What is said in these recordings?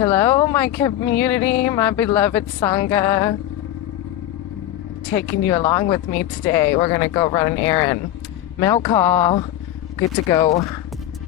Hello, my community, my beloved Sangha. Taking you along with me today. We're going to go run an errand. Mail call. Get to go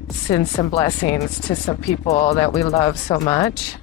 send some blessings to some people that we love so much.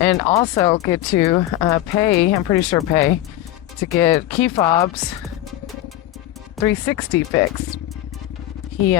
And also get to pay, I'm pretty sure pay, to get key fobs 360 fixed. He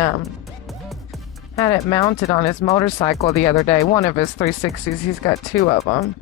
had it mounted on his motorcycle the other day. One of his 360s, he's got two of them.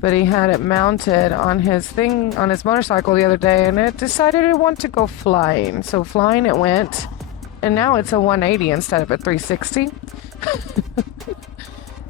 But he had it mounted on his thing, on his motorcycle the other day, and it decided it wanted to go flying. So flying it went, and now it's a 180 instead of a 360.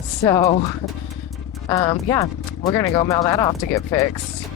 So, yeah, we're gonna go mail that off to get fixed.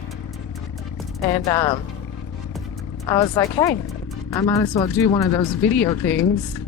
And I was like, hey, I might as well do one of those video things.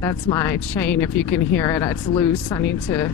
That's my chain, if you can hear it. It's loose. I need to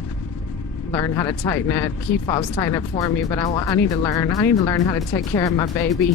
learn how to tighten it. Key fob's tighten it for me, but I need to learn how to take care of my baby.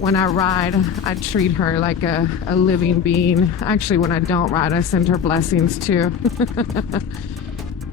When I ride, I treat her like a living being. Actually, when I don't ride, I send her blessings too.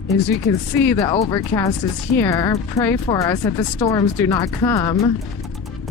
As you can see, the overcast is here. Pray for us that the storms do not come,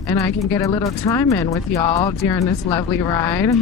and I can get a little time in with y'all during this lovely ride.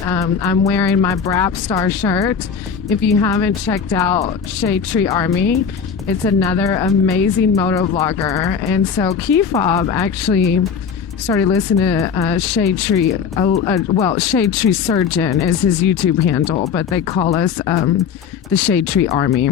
I'm wearing my Brap Star shirt. If you haven't checked out Shade Tree Army, it's another amazing moto vlogger. And so Key Fob actually started listening to Shade Tree, Shade Tree Surgeon is his YouTube handle, but they call us the Shade Tree Army.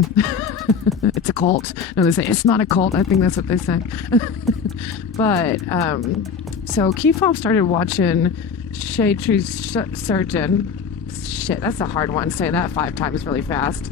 It's a cult. No, they say it's not a cult. I think that's what they say. But so Key Fob started watching Shade Tree Surgeon. Shit, that's a hard one. Say that 5 times really fast.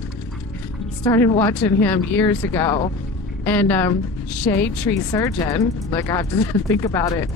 Started watching him years ago, and Shade Tree Surgeon, like I have to think about it,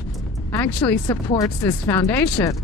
actually supports this foundation,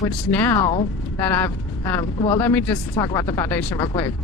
which now that I've, let me just talk about the foundation real quick.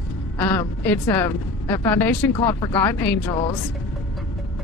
It's a foundation called Forgotten Angels,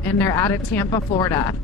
and they're out of Tampa, Florida.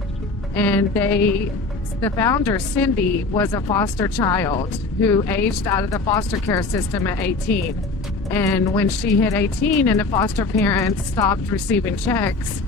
And the founder, Cindy, was a foster child who aged out of the foster care system at 18. And when she hit 18 and the foster parents stopped receiving checks,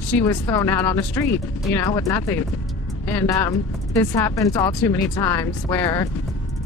she was thrown out on the street, with nothing. And this happens all too many times where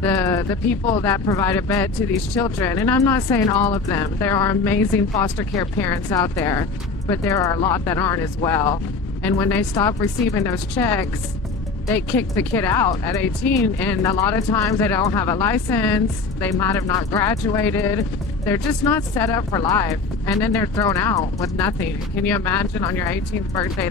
the people that provide a bed to these children, and I'm not saying all of them, there are amazing foster care parents out there, but there are a lot that aren't as well. And when they stop receiving those checks, they kick the kid out at 18, and a lot of times they don't have a license, they might have not graduated, they're just not set up for life, and then they're thrown out with nothing. Can you imagine on your 18th birthday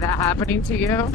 that happening to you?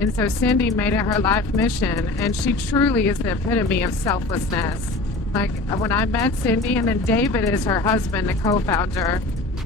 And so Cindy made it her life mission, and she truly is the epitome of selflessness. Like when I met Cindy, and then David is her husband, the co-founder.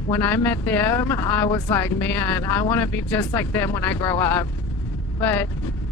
When I met them, I was like, man, I want to be just like them when I grow up. But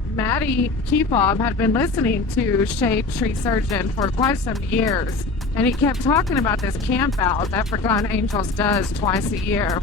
Maddie Key Fob had been listening to Shade Tree Surgeon for quite some years, and he kept talking about this camp out that Forgotten Angels does twice a year.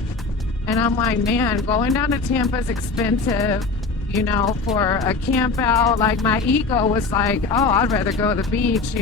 And I'm like, man, going down to Tampa is expensive, for a camp out. Like, my ego was like, oh, I'd rather go to the beach,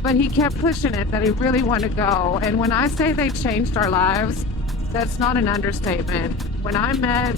But he kept pushing it that he really wanted to go. And when I say they changed our lives, that's not an understatement. When I met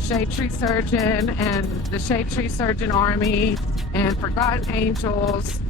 Shade Tree Surgeon and the Shade Tree Surgeon Army and Forgotten Angels,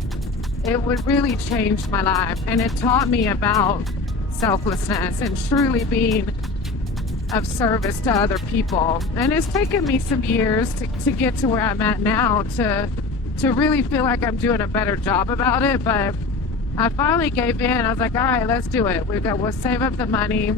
it would really change my life. And it taught me about selflessness and truly being of service to other people. And it's taken me some years to get to where I'm at now, to really feel like I'm doing a better job about it. But I finally gave in. I was like, all right, let's do it. We'll save up the money,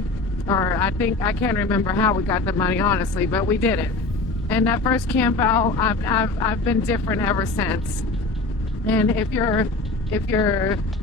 or I can't remember how we got the money, honestly, but we did it. And that first camp out, I've been different ever since. And if you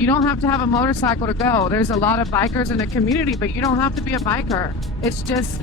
don't have to have a motorcycle to go. There's a lot of bikers in the community, but you don't have to be a biker. It's just,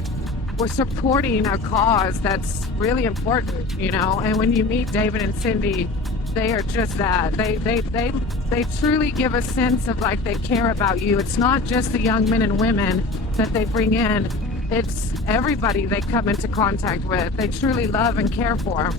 we're supporting a cause that's really important, And when you meet David and Cindy, they are just that. They truly give a sense of like they care about you. It's not just the young men and women that they bring in. It's everybody they come into contact with. They truly love and care for.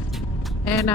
And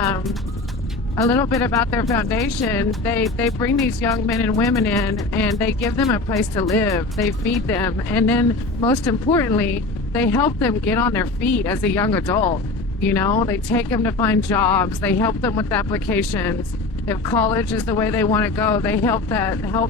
a little bit about their foundation. They bring these young men and women in, and they give them a place to live. They feed them, and then most importantly, they help them get on their feet as a young adult. You know, they take them to find jobs. They help them with applications. If college is the way they want to go, they help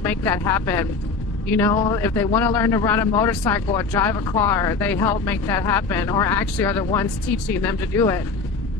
make that happen. You know, if they want to learn to ride a motorcycle or drive a car, they help make that happen, or actually are the ones teaching them to do it.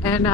And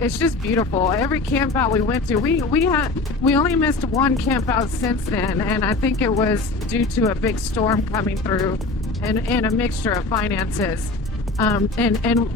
it's just beautiful. Every camp out we went to, we only missed one camp out since then, and I think it was due to a big storm coming through and a mixture of finances. And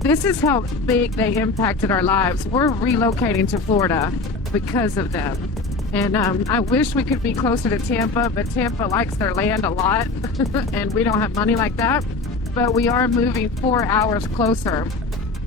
this is how big they impacted our lives. We're relocating to Florida because of them. And I wish we could be closer to Tampa, but Tampa likes their land a lot, and we don't have money like that. But we are moving 4 hours closer.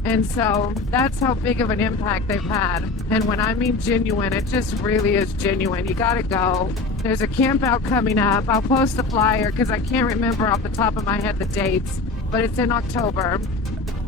And so that's how big of an impact they've had. And when I mean genuine, it just really is genuine. You gotta go. There's a camp out coming up. I'll post the flyer because I can't remember off the top of my head the dates, but it's in October.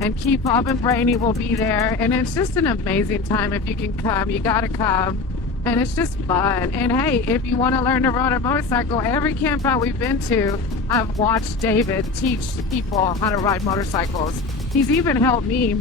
And Keep Bob and Brainy will be there. And it's just an amazing time. If you can come, you gotta come. And it's just fun. And hey, if you want to learn to ride a motorcycle, every camp out we've been to, I've watched David teach people how to ride motorcycles. He's even helped me,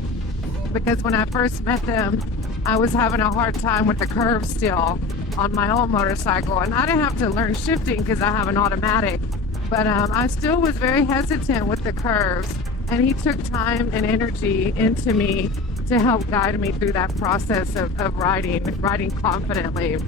because when I first met them, I was having a hard time with the curves still on my own motorcycle. And I didn't have to learn shifting because I have an automatic. But I still was very hesitant with the curves. And he took time and energy into me to help guide me through that process of riding confidently.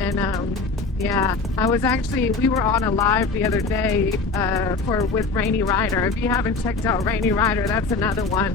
And yeah, we were on a live the other day with Rainy Rider. If you haven't checked out Rainy Rider, that's another one.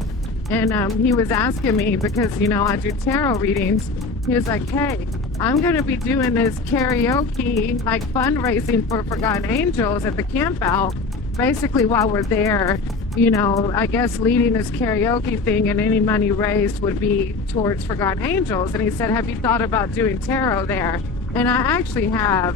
And he was asking me, because you know I do tarot readings, he was like, hey, I'm going to be doing this karaoke, like fundraising for Forgotten Angels at the camp out, basically while we're there. You know, I guess leading this karaoke thing, and any money raised would be towards Forgotten Angels. And he said, have you thought about doing tarot there? And I actually have,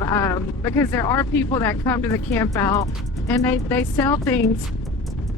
because there are people that come to the camp out and they sell things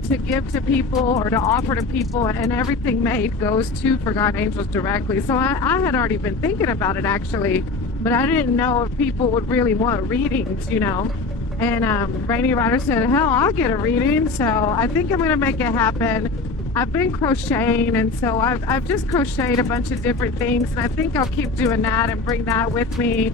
to give to people or to offer to people, and everything made goes to Forgotten Angels directly. So I had already been thinking about it actually, but I didn't know if people would really want readings, you know. And Rainy Rider said, hell, I'll get a reading. So I think I'm going to make it happen. I've been crocheting, and so I've just crocheted a bunch of different things. And I think I'll keep doing that and bring that with me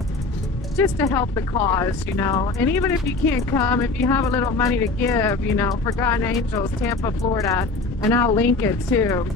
just to help the cause, you know. And even if you can't come, if you have a little money to give, you know, Forgotten Angels, Tampa, Florida, and I'll link it too.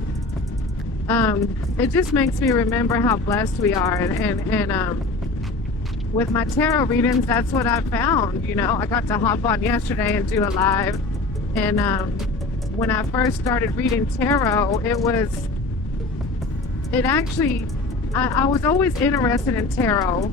It just makes me remember how blessed we are. And with my tarot readings, that's what I found. You know, I got to hop on yesterday and do a live. And when I first started reading tarot, I was always interested in tarot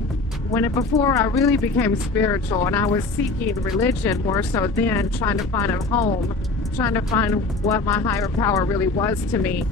before I really became spiritual, and I was seeking religion more so then, trying to find a home, trying to find what my higher power really was to me.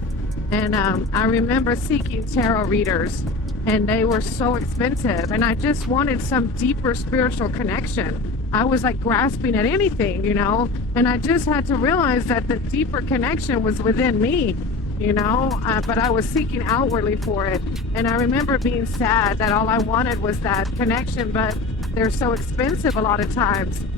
And I remember seeking tarot readers, and they were so expensive, and I just wanted some deeper spiritual connection. I was like grasping at anything, you know, and I just had to realize that the deeper connection was within me, you know, but I was seeking outwardly for it. And I remember being sad that all I wanted was that connection, but they're so expensive a lot of times.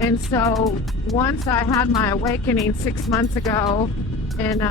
And so once I had my awakening 6 months ago, and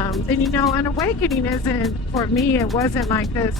you know, an awakening isn't, for me, it wasn't like this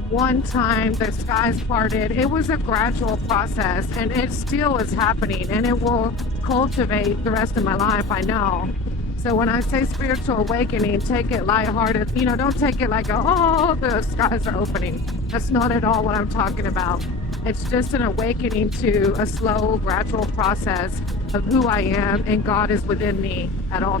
one time the skies parted. It was a gradual process, and it still is happening, and it will cultivate the rest of my life, I know. So when I say spiritual awakening, take it lighthearted. You know, don't take it like, oh, the skies are opening. That's not at all what I'm talking about. It's just an awakening to a slow, gradual process of who I am, and God is within me at all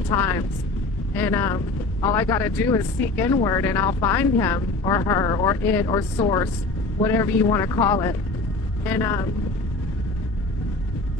times. And all I got to do is seek inward, and I'll find him or her or it or source, whatever you want to call it. And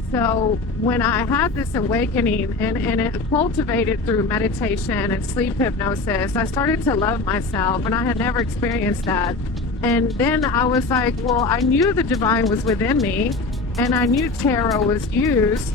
so when I had this awakening, and it cultivated through meditation and sleep hypnosis, I started to love myself, and I had never experienced that. And then I was like, well, I knew the divine was within me, and I knew tarot was used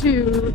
to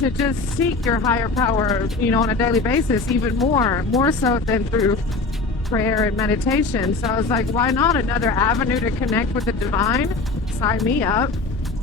just seek your higher power, you know, on a daily basis, even more so than through prayer and meditation. So I was like, why not another avenue to connect with the divine? Sign me up.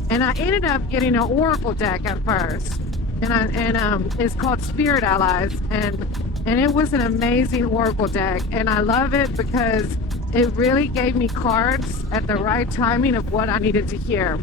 And I ended up getting an oracle deck at first, and it's called Spirit Allies, and it was an amazing oracle deck, and I love it because it really gave me cards at the right timing of what I needed to hear.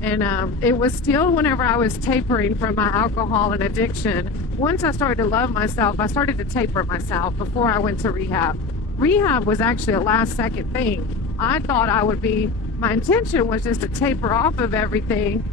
And it was still whenever I was tapering from my alcohol and addiction. Once I started to love myself, I started to taper myself before I went to rehab. Rehab was actually a last second thing. I thought I would be, my intention was just to taper off of everything.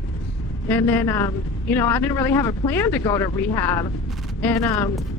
And then, you know, I didn't really have a plan to go to rehab. And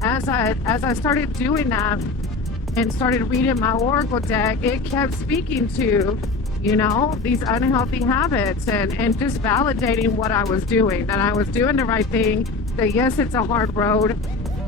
as I started doing that and started reading my oracle deck, it kept speaking to, you know, these unhealthy habits and just validating what I was doing, that I was doing the right thing, that yes, it's a hard road,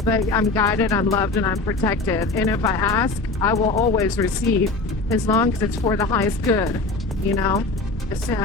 but I'm guided, I'm loved, and I'm protected. And if I ask, I will always receive, as long as it's for the highest good, you know.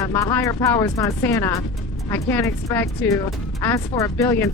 My higher power is my Santa. I can't expect to ask for $1 billion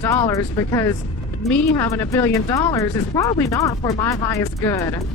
because me having $1 billion is probably not for my highest good.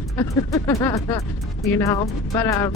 You know. But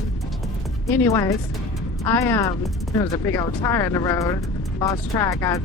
anyways, there was a big old tire in the road. Lost track. I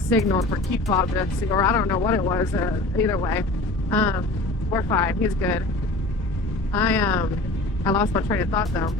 signaled for keep fob to see, or I don't know what it was. Either way, we're fine. He's good. I lost my train of thought though.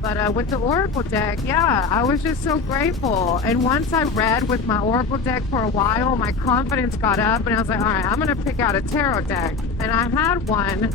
But with the oracle deck, yeah, I was just so grateful. And once I read with my oracle deck for a while, my confidence got up, and I was like, all right, I'm gonna pick out a tarot deck. And I had one,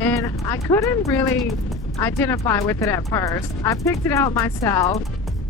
and I couldn't really identify with it at first. I picked it out myself,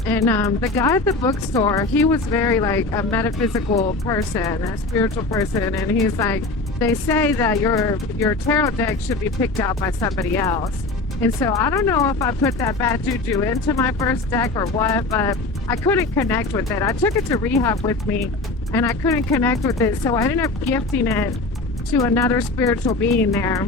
and the guy at the bookstore, he was very like a metaphysical person, a spiritual person, and he's like, they say that your tarot deck should be picked out by somebody else. And so I don't know if I put that bad juju into my first deck or what, but I couldn't connect with it. I took it to rehab with me, and I couldn't connect with it, so I ended up gifting it to another spiritual being there.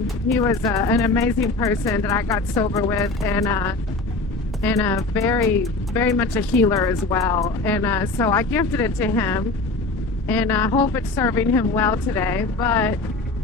He was an amazing person that I got sober with, and a very, very much a healer as well. And so I gifted it to him, and I hope it's serving him well today. But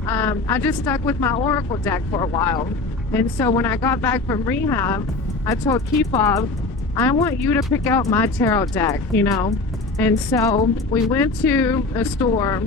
I just stuck with my oracle deck for a while. And so when I got back from rehab, I told Keefob, I want you to pick out my tarot deck, you know. And so we went to a store,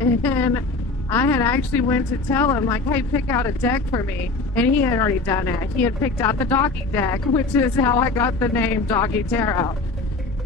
and I had actually went to tell him, like, hey, pick out a deck for me. And he had already done it. He had picked out the doggy deck, which is how I got the name Doggy Tarot.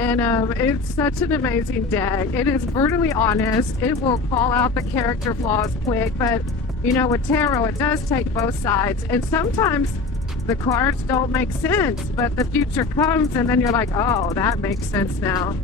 And it's such an amazing deck. It is brutally honest. It will call out the character flaws quick, but you know, with tarot, it does take both sides. And sometimes the cards don't make sense, but the future comes, and then you're like, oh, that makes sense now.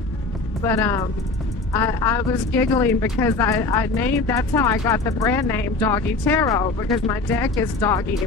But I was giggling because I named, that's how I got the brand name Doggy Tarot, because my deck is doggy.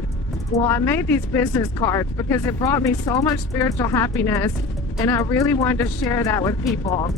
Well, I made these business cards because it brought me so much spiritual happiness, and I really wanted to share that with people.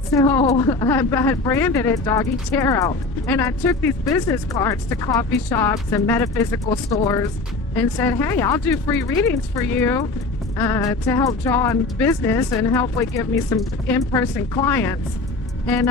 So I branded it Doggy Tarot, and I took these business cards to coffee shops and metaphysical stores and said, hey, I'll do free readings for you to help draw on business and hopefully give me some in-person clients. And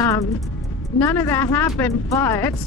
none of that happened, but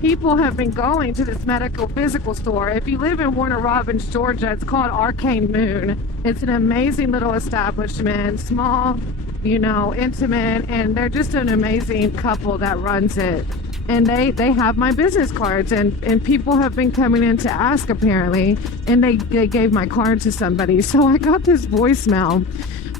people have been going to this medical physical store. If you live in Warner Robins, Georgia, it's called Arcane Moon. It's an amazing little establishment, small, you know, intimate, and they're just an amazing couple that runs it. And they have my business cards, and people have been coming in to ask, apparently, and they gave my card to somebody. So I got this voicemail,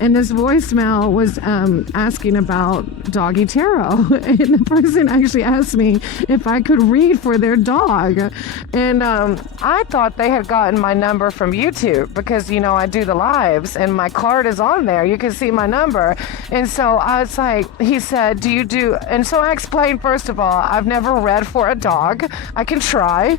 and this voicemail was asking about Doggy Tarot, and the person actually asked me if I could read for their dog. And I thought they had gotten my number from YouTube, because, you know, I do the lives and my card is on there, you can see my number. And so I was like, he said, do you do, and so I explained, first of all, I've never read for a dog. I can try.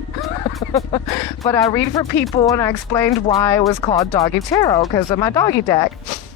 But I read for people, and I explained why it was called Doggy Tarot, because of my doggy deck.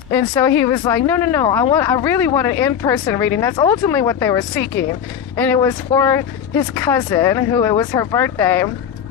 And so he was like, no, I really want an in-person reading. That's ultimately what they were seeking. And it was for his cousin, who it was her birthday.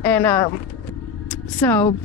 And so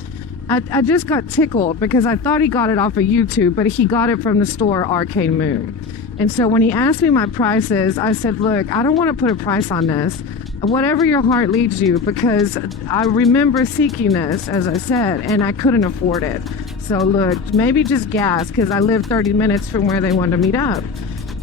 I just got tickled because I thought he got it off of YouTube, but he got it from the store Arcane Moon. And so when he asked me my prices, I said, look, I don't want to put a price on this. Whatever your heart leads you, because I remember seeking this, as I said, and I couldn't afford it. So look, maybe just gas, because I live 30 minutes from where they wanted to meet up.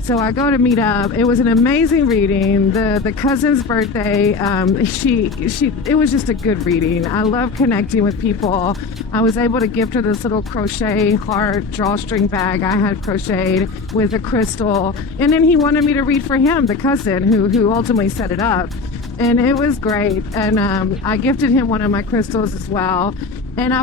So I go to meet up. It was an amazing reading. The cousin's birthday. It was just a good reading. I love connecting with people. I was able to gift her this little crochet heart drawstring bag I had crocheted with a crystal. And then he wanted me to read for him, the cousin who ultimately set it up. And it was great. And I gifted him one of my crystals as well. And I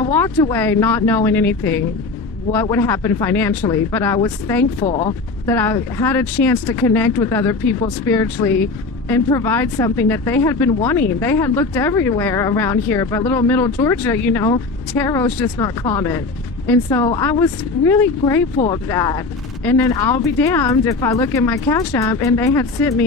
walked away not knowing anything what would happen financially, but I was thankful that I had a chance to connect with other people spiritually and provide something that they had been wanting. They had looked everywhere around here, but little middle Georgia, you know, tarot's just not common. And so I was really grateful of that. And then I'll be damned if I look at my Cash App and they had sent me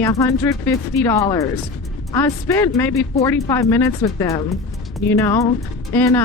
$150. I spent maybe 45 minutes with them, you know, and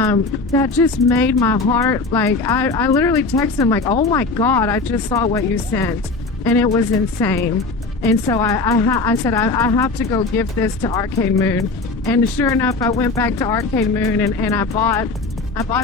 that just made my heart, like, I literally texted him like, oh my God, I just saw what you sent, and it was insane. And so I said I have to go give this to Arcane Moon. And sure enough, I went back to Arcane Moon and I bought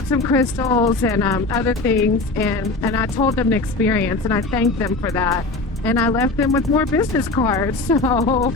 some crystals and other things, and I told them the experience, and I thanked them for that, and I left them with more business cards. So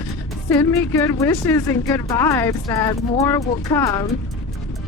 send me good wishes and good vibes that more will come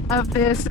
of this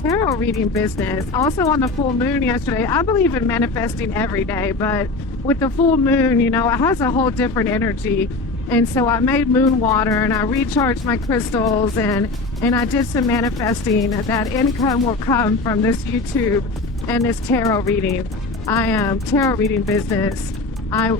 tarot reading business. Also on the full moon yesterday, I believe in manifesting every day, but with the full moon, you know, it has a whole different energy. And so I made moon water and I recharged my crystals and I did some manifesting. That income will come from this YouTube and this tarot reading. I am tarot reading business.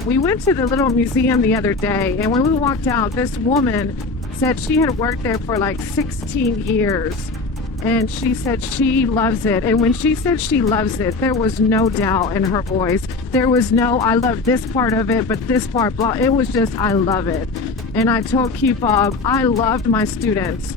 We went to the little museum the other day, and when we walked out, this woman said she had worked there for like 16 years, and she said she loves it. And when she said she loves it, there was no doubt in her voice. There was no, I love this part of it, but this part, blah. It was just, I love it. And I told Kipov, I loved my students,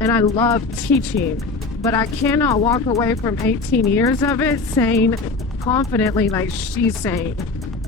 and I love teaching, but I cannot walk away from 18 years of it saying confidently like she's saying.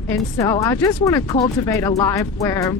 And so I just want to cultivate a life where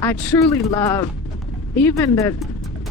I truly love even the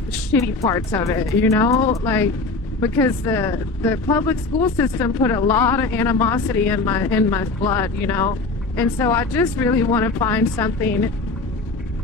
shitty parts of it, you know, like, because the public school system put a lot of animosity in my blood, you know. And so I just really want to find something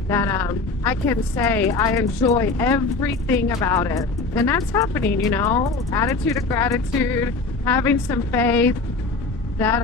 that I can say I enjoy everything about it. And that's happening, you know, attitude of gratitude, having some faith, that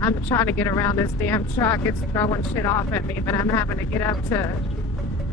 I'm trying to get around this damn truck. It's throwing shit off at me, but I'm having to get up to,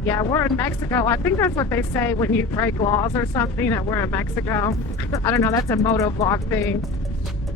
yeah, we're in Mexico. I think that's what they say when you break laws or something, that we're in Mexico. I don't know, that's a moto vlog thing.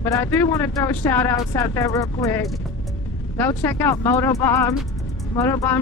But I do want to throw shout outs out there real quick. Go check out Motobomb,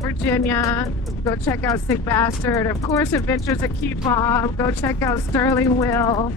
Virginia. Go check out Sick Bastard. Of course, Adventures of Kipov. Go check out Sterling Will.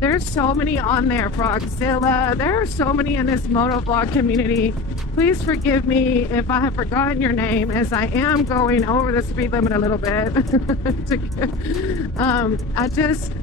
There's so many on there, Frogzilla. There are so many in this motovlog community. Please forgive me if I have forgotten your name, as I am going over the speed limit a little bit.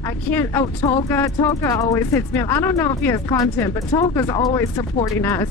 I can't. Oh, Tolga always hits me up. I don't know if he has content, but Tolga's always supporting us.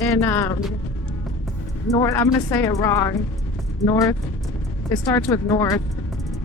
And North, I'm gonna say it wrong. North, it starts with North.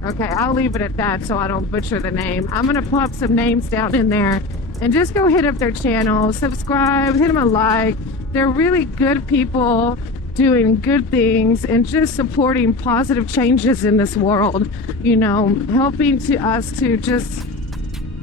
Okay, I'll leave it at that so I don't butcher the name. I'm gonna pop some names down in there and just go hit up their channel, subscribe, hit them a like. They're really good people doing good things and just supporting positive changes in this world, you know, helping us to just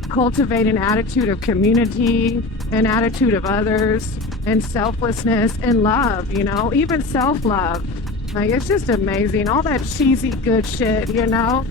cultivate an attitude of community, an attitude of others, and selflessness and love, you know, even self-love. Like, it's just amazing, all that cheesy good shit, you know.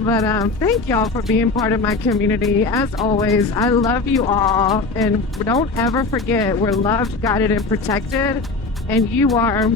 But thank y'all for being part of my community. As always, I love you all, and don't ever forget, we're loved, guided, and protected, and you are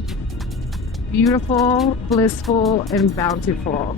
beautiful, blissful, and bountiful.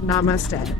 Namaste.